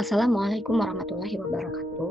Assalamualaikum warahmatullahi wabarakatuh.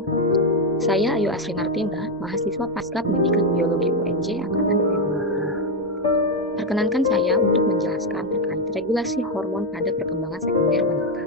Saya Ayu Asri Martina, mahasiswa Pasca Pendidikan Biologi UNJ Angkatan 2020. Perkenankan saya untuk menjelaskan terkait regulasi hormon pada perkembangan sekunder wanita.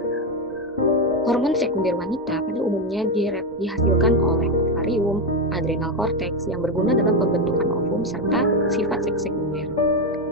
Hormon sekunder wanita pada umumnya dihasilkan oleh ovarium, adrenal cortex yang berguna dalam pembentukan ovum serta sifat seks sekunder.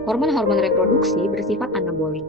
Hormon-hormon reproduksi bersifat anabolik,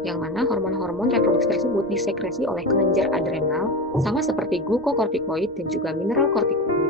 yang mana hormon-hormon reproduksi tersebut disekresi oleh kelenjar adrenal sama seperti glukokortikoid dan juga mineral kortikoid.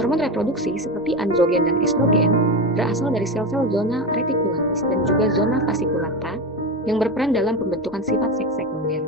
Hormon reproduksi seperti androgen dan estrogen berasal dari sel-sel zona reticularis dan juga zona fasciculata yang berperan dalam pembentukan sifat seks sekunder.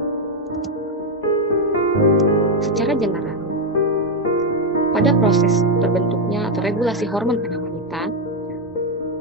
Secara general, pada proses terbentuknya atau regulasi hormon pada wanita,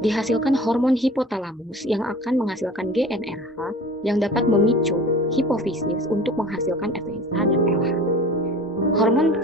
dihasilkan hormon hipotalamus yang akan menghasilkan GnRH yang dapat memicu hipofisis untuk menghasilkan FSH dan LH.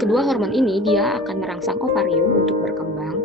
Kedua hormon ini dia akan merangsang ovarium untuk berkembang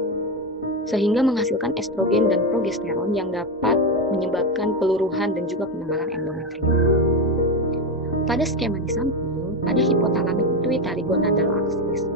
sehingga menghasilkan estrogen dan progesteron yang dapat menyebabkan peluruhan dan juga penebalan endometrium. Pada skema di samping, pada hipothalamus pituitary gonadal axis,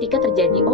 ketika terjadi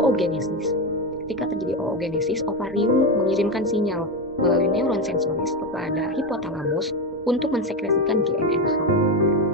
oogenesis, ovarium mengirimkan sinyal melalui neuron sensoris kepada hipotalamus untuk mensekresikan GnRH.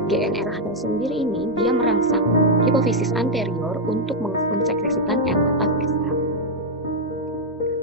GnRH tersendiri ini dia merangsang hipofisis anterior untuk mensekresikan FSH.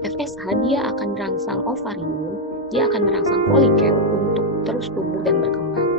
FSH dia akan merangsang ovarium, dia akan merangsang folikel untuk terus tumbuh dan berkembang.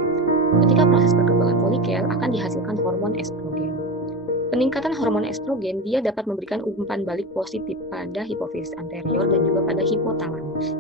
Ketika proses perkembangan folikel akan dihasilkan hormon estrogen. Peningkatan hormon estrogen dia dapat memberikan umpan balik positif pada hipofisis anterior dan juga pada hipotalamus.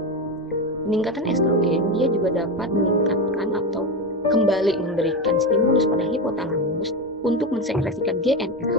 Peningkatan estrogen dia juga dapat meningkatkan atau kembali memberikan stimulus pada hipotalamus untuk mensekresikan GnRH.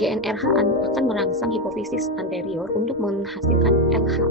GnRH akan merangsang hipofisis anterior untuk menghasilkan LH.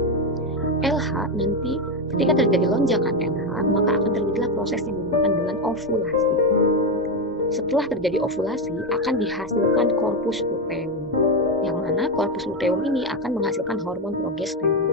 LH nanti ketika terjadi lonjakan LH, maka akan terjadilah proses yang dinamakan dengan ovulasi. Setelah terjadi ovulasi, akan dihasilkan korpus luteum, yang mana korpus luteum ini akan menghasilkan hormon progesteron.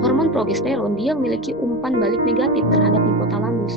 Hormon progesteron dia memiliki umpan balik negatif terhadap hipotalamus.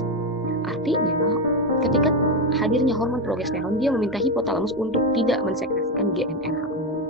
Artinya, ketika hadirnya hormon progesteron, dia meminta hipotalamus untuk tidak mensekresikan GnRH kembali.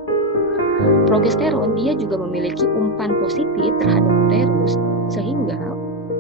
Progesteron dia juga memiliki umpan positif terhadap uterus, sehingga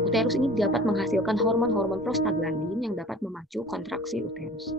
uterus ini dapat menghasilkan hormon-hormon prostaglandin yang dapat memacu kontraksi uterus.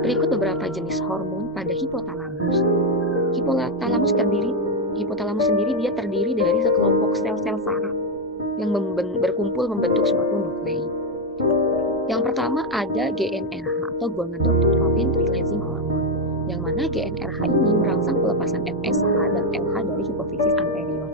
Berikut beberapa jenis hormon pada hipotalamus. Hipotalamus sendiri dia terdiri dari sekelompok sel-sel saraf yang berkumpul membentuk suatu nuklei. Yang pertama ada GnRH atau gonadotropin releasing hormone, yang mana GnRH ini merangsang pelepasan FSH dan LH dari hipofisis anterior.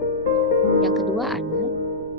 Yang kedua ada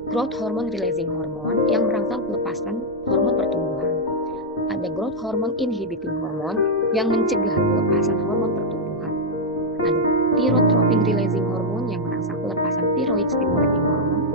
growth hormone releasing hormone yang merangsang pelepasan hormon pertumbuhan. Ada growth hormone inhibiting hormone yang mencegah pelepasan hormon pertumbuhan. Ada thyrotropin releasing hormone yang merangsang pelepasan thyroid stimulating hormone.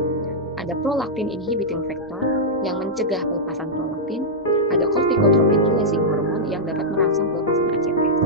Ada prolactin inhibiting factor yang mencegah pelepasan prolaktin. Ada corticotropin releasing hormone yang dapat merangsang pelepasan ACTH.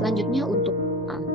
Selanjutnya untuk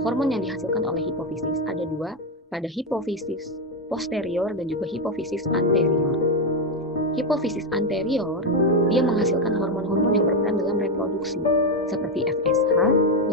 hormon yang dihasilkan oleh hipofisis ada dua, pada hipofisis posterior dan juga hipofisis anterior. Hipofisis anterior dia menghasilkan hormon-hormon yang berperan dalam reproduksi seperti FSH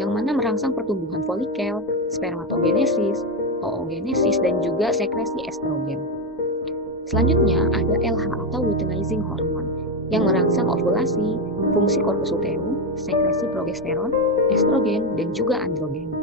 yang mana merangsang pertumbuhan folikel, spermatogenesis, oogenesis dan juga sekresi estrogen. Selanjutnya ada LH atau luteinizing hormone yang merangsang ovulasi, fungsi korpus luteum, sekresi progesteron, estrogen dan juga androgen.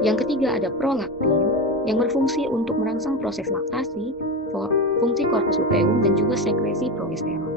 Yang ketiga ada prolaktin yang berfungsi untuk merangsang proses laktasi, fungsi korpus luteum, dan juga sekresi progesteron.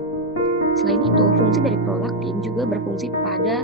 Selain itu, fungsi dari prolaktin juga berfungsi pada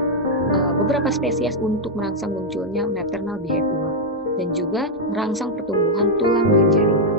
beberapa spesies untuk merangsang munculnya maternal behavior dan juga merangsang pertumbuhan tulang dan jaringan.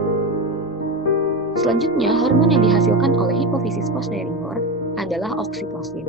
Selanjutnya, hormon yang dihasilkan oleh hipofisis posterior adalah oksitosin,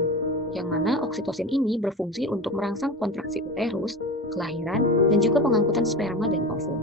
yang mana oksitosin ini berfungsi untuk merangsang kontraksi uterus, kelahiran, dan juga pengangkutan sperma dan ovum.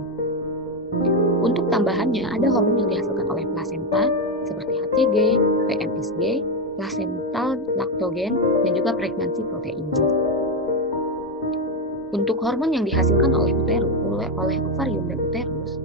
Untuk tambahannya, ada hormon yang dihasilkan oleh plasenta seperti HCG, PMSG, placental lactogen, dan juga pregnancy protein G. Untuk hormon yang dihasilkan oleh ovarium dan uterus,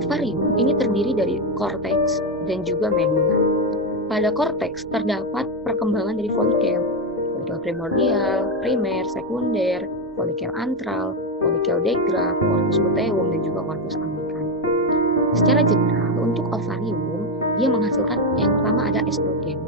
ovarium ini terdiri dari korteks dan juga medula. Pada korteks terdapat perkembangan dari folikel primordial, primer, sekunder, folikel antral, folikel degraf, corpus luteum, dan juga corpus albicans. Secara general, untuk ovarium, dia menghasilkan yang pertama ada estrogen.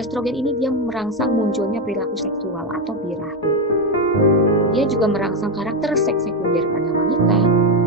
Estrogen ini dia merangsang munculnya perilaku seksual atau birahi. Dia juga merangsang karakter seks sekunder pada wanita,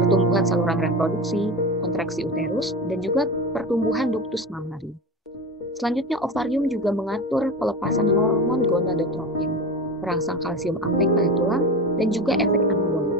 pertumbuhan saluran reproduksi, kontraksi uterus, dan juga pertumbuhan ductus mammary. Selanjutnya, ovarium juga mengatur pelepasan hormon gonadotropin, merangsang kalsium uptake pada tulang, dan juga efek anabolik.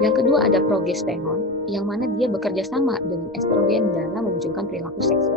Yang kedua ada progesteron, yang mana dia bekerja sama dengan estrogen dalam memunculkan perilaku seks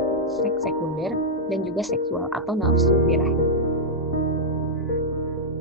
sekunder dan juga seksual atau nafsu birahi.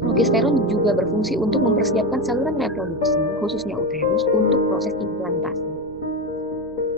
Progesteron juga berfungsi untuk mempersiapkan saluran reproduksi, khususnya uterus, untuk proses implantasi.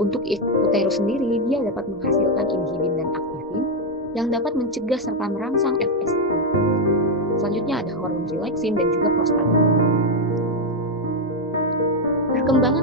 Untuk uterus sendiri, dia dapat menghasilkan inhibin dan aktifin yang dapat mencegah serta merangsang FSH. Selanjutnya ada hormon relaksin dan juga prostaglandin. Perkembangan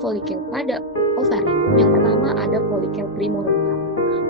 folikel pada ovarium, yang pertama ada folikel primordial,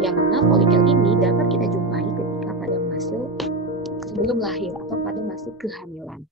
yang mana folikel ini dapat kita jumpai ketika pada fase sebelum lahir atau pada fase kehamilan.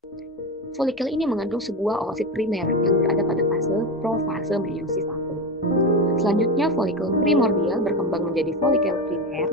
Folikel ini mengandung sebuah oosit primer yang berada pada fase profase meiosis 1. Selanjutnya, folikel primordial berkembang menjadi folikel primer.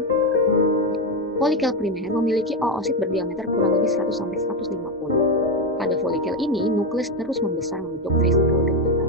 Folikel primer memiliki oosit berdiameter kurang lebih 100-150. Pada folikel ini, nukleus terus membesar membentuk vesikel gemila.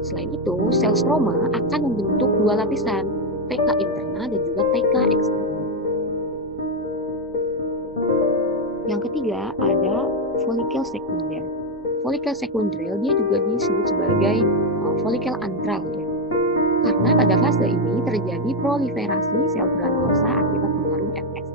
Selain itu, sel stroma akan membentuk dua lapisan, TK interna dan juga TK eksterna. Yang ketiga ada folikel sekunder. Folikel sekunder dia juga disebut sebagai folikel antral ya. Karena pada fase ini terjadi proliferasi sel granulosa akibat pengaruh FSH.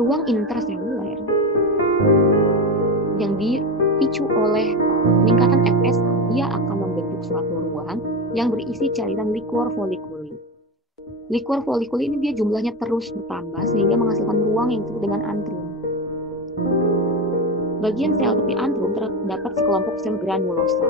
Ruang intraseluler yang dipicu oleh peningkatan FSH, dia akan membentuk suatu ruang yang berisi cairan liquor foliculi. Liquor foliculi ini dia jumlahnya terus bertambah sehingga menghasilkan ruang yang disebut dengan antrum. Bagian sel tepi antrum terdapat sekelompok sel granulosa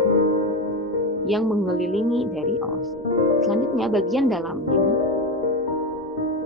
yang mengelilingi dari oosit. Selanjutnya bagian dalamnya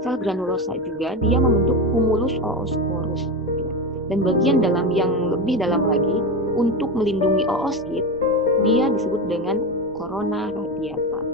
sel granulosa juga dia membentuk cumulus oosporus. Dan bagian dalam yang lebih dalam lagi untuk melindungi oosit dia disebut dengan corona radiata.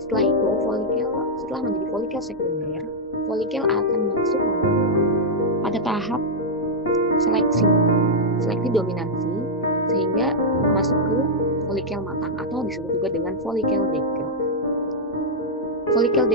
Setelah itu setelah menjadi folikel sekunder, folikel akan masuk pada tahap seleksi dominansi sehingga masuk ke folikel matang atau disebut juga dengan folikel degraf. Folikel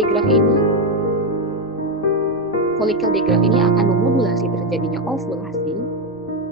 degraf ini akan memodulasi terjadinya ovulasi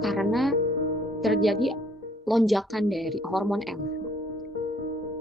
karena terjadi lonjakan dari hormon LH.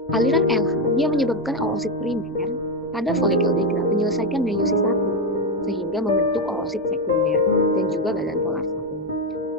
Aliran LH dia menyebabkan oosit primer pada folikel degraf menyelesaikan meiosis 1 sehingga membentuk oosit sekunder dan juga badan polar 1.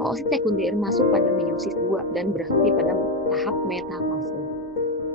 Oosit sekunder masuk pada meiosis 2 dan berhenti pada tahap metafase.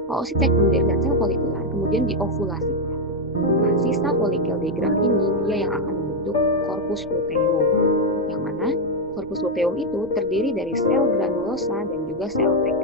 Oosit sekunder dan sel folikular kemudian diovulasikan. Nah, sisa folikel degraf ini dia yang akan membentuk corpus luteum, yang mana corpus luteum itu terdiri dari sel granulosa dan juga sel TK.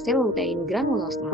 Sel lutein granulosa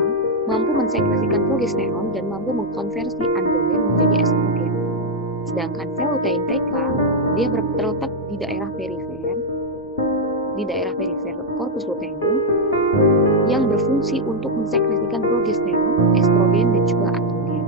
mampu mensekresikan progesteron dan mampu mengkonversi androgen menjadi estrogen. Sedangkan sel lutein TK dia terletak di daerah perifer corpus luteum yang berfungsi untuk mensekresikan progesteron, estrogen dan juga androgen.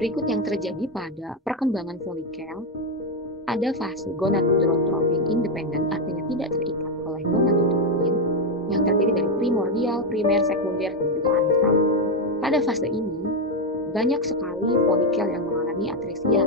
Berikut yang terjadi pada perkembangan folikel, ada fase gonadotropin independen, artinya tidak terikat oleh gonadotropin, yang terdiri dari primordial, primer, sekunder, dan juga antral. Pada fase ini, banyak sekali folikel yang mengalami atresia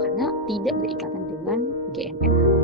karena tidak berikatan dengan GNRH.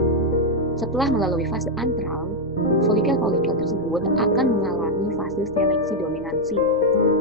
Setelah melalui fase antral, folikel-folikel tersebut akan mengalami fase seleksi dominansi,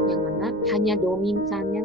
yang mana hanya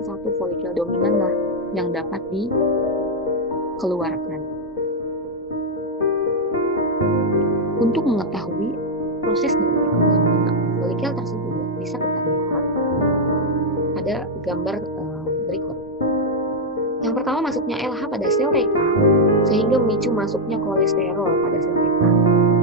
satu folikel dominan lah yang dapat dikeluarkan. Untuk mengetahui proses dari perkembangan folikel tersebut bisa kita lihat pada gambar berikut. Yang pertama masuknya LH pada sel TK sehingga memicu masuknya kolesterol pada sel TK.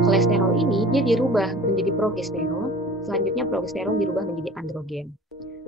Kolesterol ini dia dirubah menjadi progesteron, selanjutnya progesteron dirubah menjadi androgen.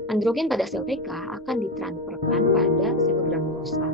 Androgen pada sel TK akan ditransferkan pada sel granulosa.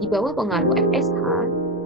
Di bawah pengaruh FSH,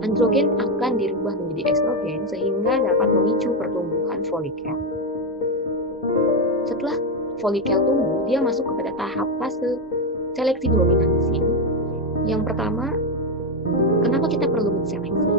androgen akan dirubah menjadi estrogen sehingga dapat memicu pertumbuhan folikel. Setelah folikel tumbuh, dia masuk kepada tahap fase seleksi dominansi. Yang pertama, kenapa kita perlu menseleksi?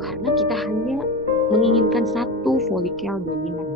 Karena kita hanya menginginkan satu folikel dominan.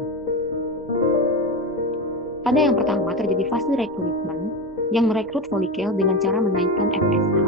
Pada yang pertama terjadi fase rekrutmen yang merekrut folikel dengan cara menaikkan FSH.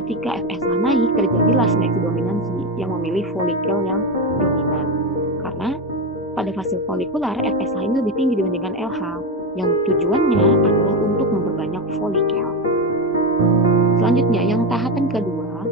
Ketika FSH naik, terjadilah seleksi dominansi yang memilih folikel yang dominan. Karena pada fase folikular, FSH ini lebih tinggi dibandingkan LH, yang tujuannya adalah untuk memperbanyak folikel. Selanjutnya, yang tahapan kedua,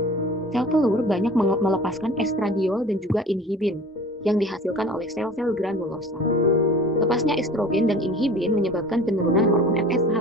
sel telur banyak melepaskan estradiol dan juga inhibin yang dihasilkan oleh sel-sel granulosa. Lepasnya estrogen dan inhibin menyebabkan penurunan hormon FSH.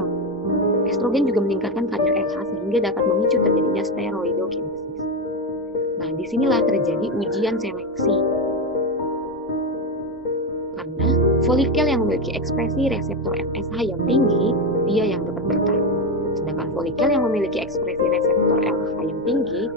Estrogen juga meningkatkan kadar LH sehingga dapat memicu terjadinya steroidokinesis. Nah, disinilah terjadi ujian seleksi. Karena folikel yang memiliki ekspresi reseptor FSH yang tinggi, dia yang dapat bertahan. Sedangkan folikel yang memiliki ekspresi reseptor LH yang tinggi,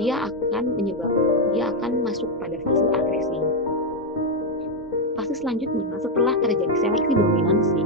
dia akan masuk pada fase agresi. Fase selanjutnya, setelah terjadi seleksi dominansi,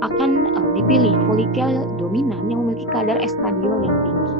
akan dipilih folikel dominan yang memiliki kadar estradiol yang tinggi.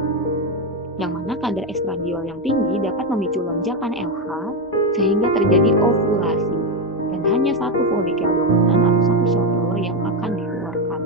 Yang mana kadar estradiol yang tinggi dapat memicu lonjakan LH sehingga terjadi ovulasi. Dan hanya satu folikel dominan atau satu sel telur yang akan dikeluarkan.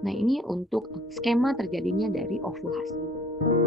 Nah, ini untuk skema terjadinya dari ovulasi.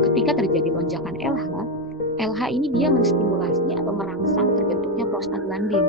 Ketika terjadi lonjakan LH ini dia menstimulasi atau merangsang terbentuknya prostaglandin.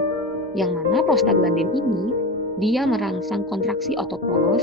Yang mana prostaglandin ini dia merangsang kontraksi otot polos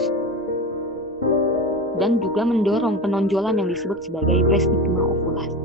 dan juga mendorong penonjolan yang disebut sebagai prestigma ovulasi.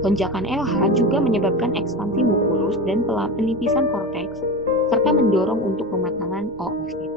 Lonjakan LH juga menyebabkan ekspansi mukulus dan penipisan korteks serta mendorong untuk pematangan oosit.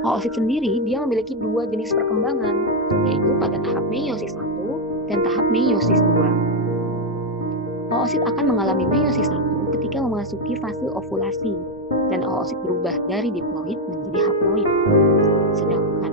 Oosit sendiri dia memiliki dua jenis perkembangan, yaitu pada tahap meiosis 1 dan tahap meiosis 2. Oosit akan mengalami meiosis 1 ketika memasuki fase ovulasi dan oosit berubah dari diploid menjadi haploid. Sedangkan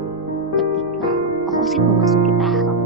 ketika oosit memasuki tahap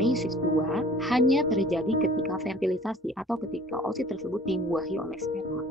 meiosis 2 hanya terjadi ketika fertilisasi atau ketika oosit tersebut dibuahi oleh sperma.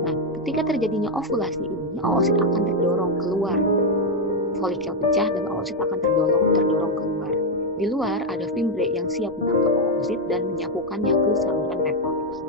Nah, ketika terjadinya ovulasi ini, oosit akan terdorong keluar. Folikel pecah dan oosit akan terdorong keluar. Di luar ada fimbre yang siap menangkap oosit dan menyapukannya ke saluran reproduksi.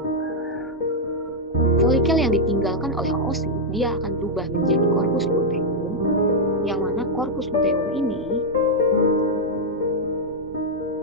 Folikel yang ditinggalkan oleh oosit, dia akan berubah menjadi corpus luteum, yang mana corpus luteum ini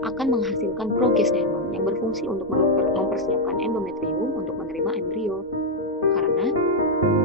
akan menghasilkan progesteron yang berfungsi untuk mempersiapkan endometrium untuk menerima embrio. Karena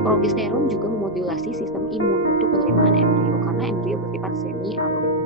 progesteron juga memodulasi sistem imun untuk penerimaan embrio karena embrio bersifat semi-alogenik.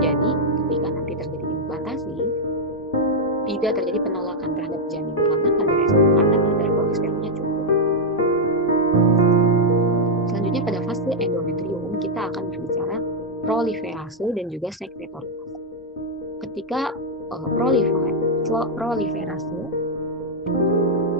Jadi, ketika nanti terjadi implantasi, tidak terjadi penolakan terhadap janin karena kadar progesteronnya cukup. Selanjutnya pada fase endometrium kita akan berbicara proliferase dan juga sekretoriase. Ketika proliferase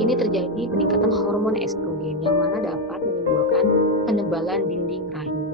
ini terjadi peningkatan hormon estrogen yang mana dapat menimbulkan penebalan dinding rahim.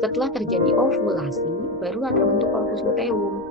Setelah terjadi ovulasi, barulah terbentuk corpus luteum.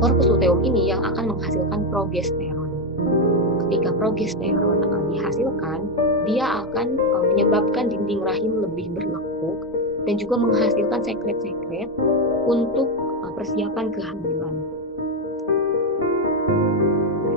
Corpus luteum ini yang akan menghasilkan progesteron. Ketika progesteron dihasilkan, dia akan menyebabkan dinding rahim lebih berlekuk dan juga menghasilkan sekret-sekret untuk persiapan kehamilan.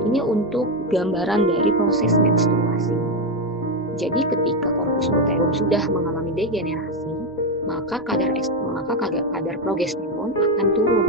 Ini untuk gambaran dari proses menstruasi. Jadi ketika corpus luteum sudah mengalami degenerasi, maka kadar progesteron akan turun.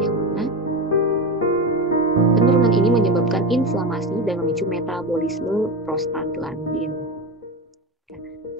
Yang mana penurunan ini menyebabkan inflamasi dan memicu metabolisme prostaglandin.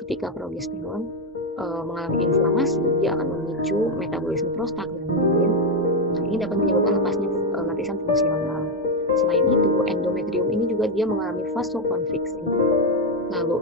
Ketika progesteron mengalami inflamasi, dia akan memicu metabolisme prostaglandin. Nah, ini dapat menyebabkan lepasnya lapisan fungsional. Selain itu, endometrium ini juga dia mengalami vasokonstriksi, lalu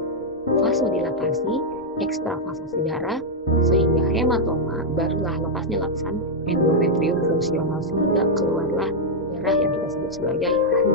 vasodilatasi ekstravasasi darah, sehingga hematoma, barulah lepasnya lapisan endometrium fungsional sehingga keluarlah darah yang kita sebut sebagai haid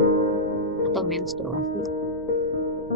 atau menstruasi.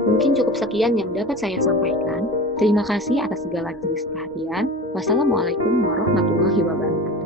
Mungkin cukup sekian yang dapat saya sampaikan. Terima kasih atas segala jenis perhatian. Wassalamualaikum warahmatullahi wabarakatuh.